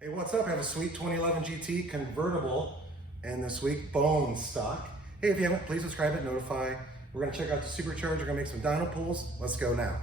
Hey, what's up? I have a sweet 2011 GT convertible, and this week, bone stock. Hey, if you haven't, please subscribe and notify. We're gonna check out the Supercharger, we're gonna make some dyno pulls. Let's go now.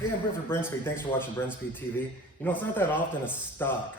Hey, I'm Brent from Brenspeed. Thanks for watching Brenspeed TV. You know, it's not that often a stock,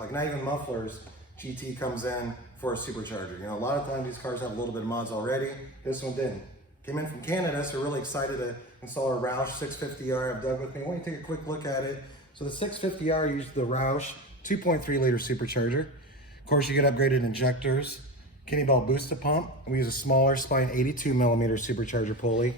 like not even mufflers, GT comes in for a Supercharger. You know, a lot of times these cars have a little bit of mods already. This one didn't. Came in from Canada, so we're really excited to install our Roush 650R. I have Doug with me. I want you to take a quick look at it. So the 650R uses the Roush 2.3 liter supercharger. Of course, you get upgraded injectors, Kinney Bell booster pump. We use a smaller spine 82 millimeter supercharger pulley,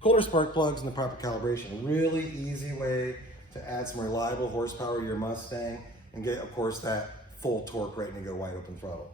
cooler spark plugs, and the proper calibration. Really easy way to add some reliable horsepower to your Mustang and get, of course, that full torque ready to go wide open throttle.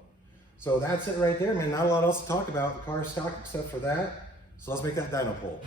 So that's it right there, man. Not a lot else to talk about. The car is stock except for that. So let's make that dyno pull.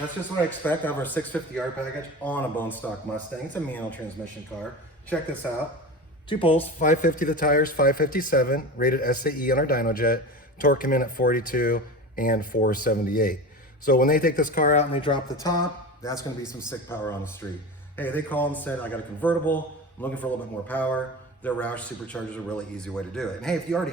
That's just what I expect out of our 650R package on a bone stock Mustang. It's a manual transmission car. Check this out. 2 poles, 550 the tires, 557, rated SAE on our dyno jet. Torque came in at 42 and 478. So when they take this car out and they drop the top, that's gonna be some sick power on the street. Hey, they called and said, I got a convertible, I'm looking for a little bit more power. Their Roush supercharger is a really easy way to do it. And hey, if you already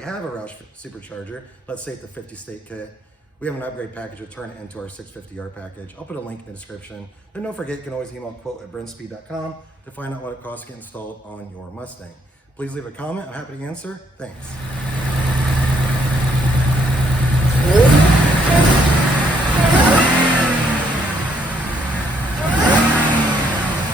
have a Roush supercharger, let's say it's the 50 state kit, we have an upgrade package to turn it into our 650R package. I'll put a link in the description. Then don't forget, you can always email quote@brenspeed.com to find out what it costs to get installed on your Mustang. Please leave a comment. I'm happy to answer. Thanks.